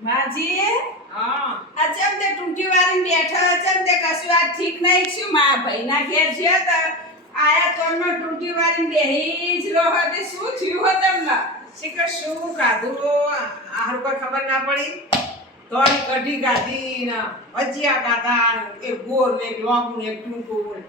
માજી હા આ ચમ તે ટૂંટી વાળીને બેઠા ચમ તે કશું આ ઠીક નહીં છું મા ભાઈના ઘેર છે તો આયા તોરમાં ટૂંટી વાળીને બેહી જ રહો તે શું થયું હો તમને શીખર શું ખાધું આહાર કોઈ ખબર ના પડી તોરી કઢી ખાધી ને ભજીયા ખાધા ને એક ગોળ ને એક લોંગ ને એક ટૂંકું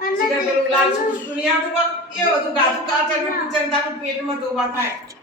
શીખર પેલું લાલ સુકું નહીં આવતું બસ એ બધું ખાધું કાચા મીઠું ચંદાનું પેટમાં ધોવા થાય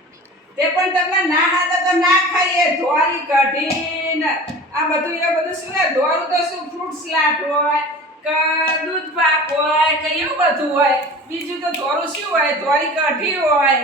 તે પણ તમે ના ખાતા તો ના ખાઈએ ધોરી કઢીને આ બધું એ બધું શું ને ધોરું તો શું ફ્રૂટ સલાડ હોય કે દૂધ પાક હોય કે એવું બધું હોય બીજું તો ધોરું શું હોય ધોરી કઢી હોય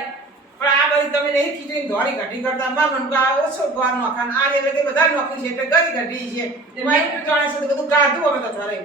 પણ આ બધી તમે નહીં ખીચડી ધોરી કઢી કરતા માં મન કા ઓછો ગોળ નોખાન આ એટલે તે બધા નોખી છે એટલે કરી કઢી છે એમાં એટલું જાણે છે બધું ગાધું અમે તો ઘરે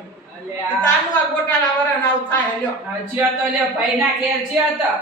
તાનું આ ગોટાળા વરા નાવ થાય લ્યો જ્યો તો લ્યો ભાઈના ઘેર જ્યો તો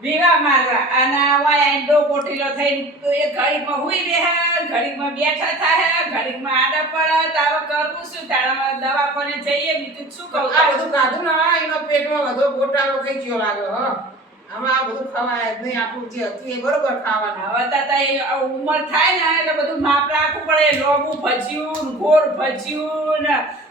વિવા મારવા અને વાય એન્ડો કોટીલો થઈને તો એ ઘડીમાં હુઈ રહે ઘડીમાં બેઠા થાય ઘડીમાં આડા પડે તાવ કરવું શું તારામાં દવાખાને જઈએ બીજું શું કહું આ બધું ગાધું ના એનો પેટમાં બધો ગોટાળો કઈ ગયો લાગે હો આમાં આ બધું ખવાય જ નહીં આપણું જે હતું એ બરોબર ખાવાનું હવે તાતા ઉંમર થાય ને એટલે બધું માપ રાખવું પડે લોબુ ભજ્યું ગોળ ભજ્યું ને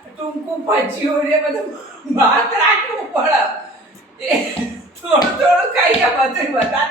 ટૂંકું ભજ્યું ને બધું માપ રાખવું પડે થોડું થોડું ખાઈએ બધું બધા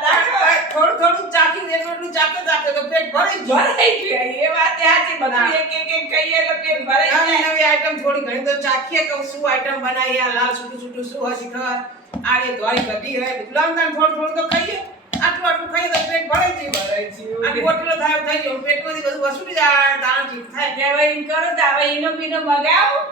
થોડું ચાખી એટલું ચાકે તો પેટ ભરાઈ ભરાઈ ગયું એ વાત સાચી બધું એક કહીએ એટલે પેટ ભરાઈ જાય નવી આઈટમ થોડી ઘણી તો ચાખીએ કે શું આઈટમ બનાવી આ લાલ છૂટું શું હશે ખબર આ રે ધોરી કઢી હોય લાંબા થોડું તો ખાઈએ આટલું ખાઈએ તો પેટ ભરાઈ જાય આ ગોટલો થાય થઈ ગયો પેટમાંથી બધું વસૂલી જાય દાણા ઠીક થાય હવે એમ કરો તો હવે ઈનો બીનો મગાવો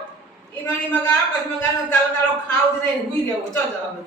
ઈનોની મગા પછી મગાનો તાલો ખાવ જ નહીં હુઈ રહેવું તો જવાનું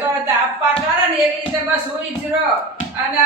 તો તાપા કરે ને એવી રીતે બસ હુઈ જ રહો અને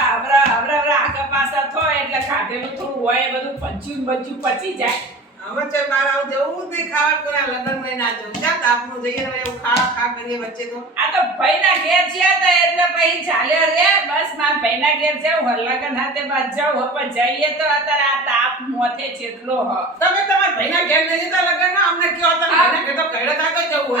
હવરા આગા પાછા થાય એટલે ખાધેલું થોડું હોય બધું પચ્યું પચી જાય હવે છે બહાર આવ જવું નહીં ખાવા કોના લગન માં ના જવું ત્યાં તાપનું જઈએ ને એવું ખા કરીએ વચ્ચે તો આ તો ભાઈના ઘેર છે તો એટલે પછી ચાલે રે બસ માર ભાઈના ઘેર જાવ લગન હાથે બાદ જાવ પણ જઈએ તો અત્યારે આ તાપ મોથે જેટલો હ તમે તમારા ભાઈના ઘેર નહીં જતા લગન માં અમને કયો હતા ભાઈના ઘેર તો કઈડે થાય જવું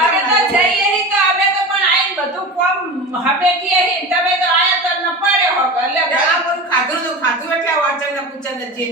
અમે તો જઈએ હી તો અમે તો પણ આઈને બધું કોમ હમેટીએ હી તમે તો આયા તો ન પડે હો એટલે આ બધું ખાધું એટલે વાચન ને પૂછન ને જે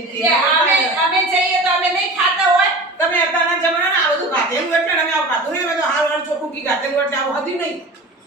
અમે જઈએ તો અમે નહીં ખાતા હોય તમે અત્યારના જમાનામાં આ બધું ખાધેલું એટલે અમે આવું ખાધું નહીં અમે તો હાલ ચોખ્ખું કી ખાધેલું એટલે આવું હતું નહીં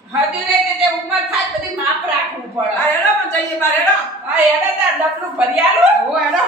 હદી રે તે ઉંમર થાય બધી માપ રાખવું પડે આ હેડો પણ જઈએ બાર હેડો આ હેડો તાર ડબલું ભરી આલું ઓ હેડો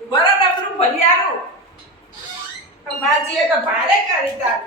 બરો ડબલું ભરી આલું માજીએ તો ભારે કરી તાર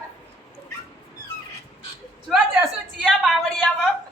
જો જસુ ચિયા બાવળિયા બાપ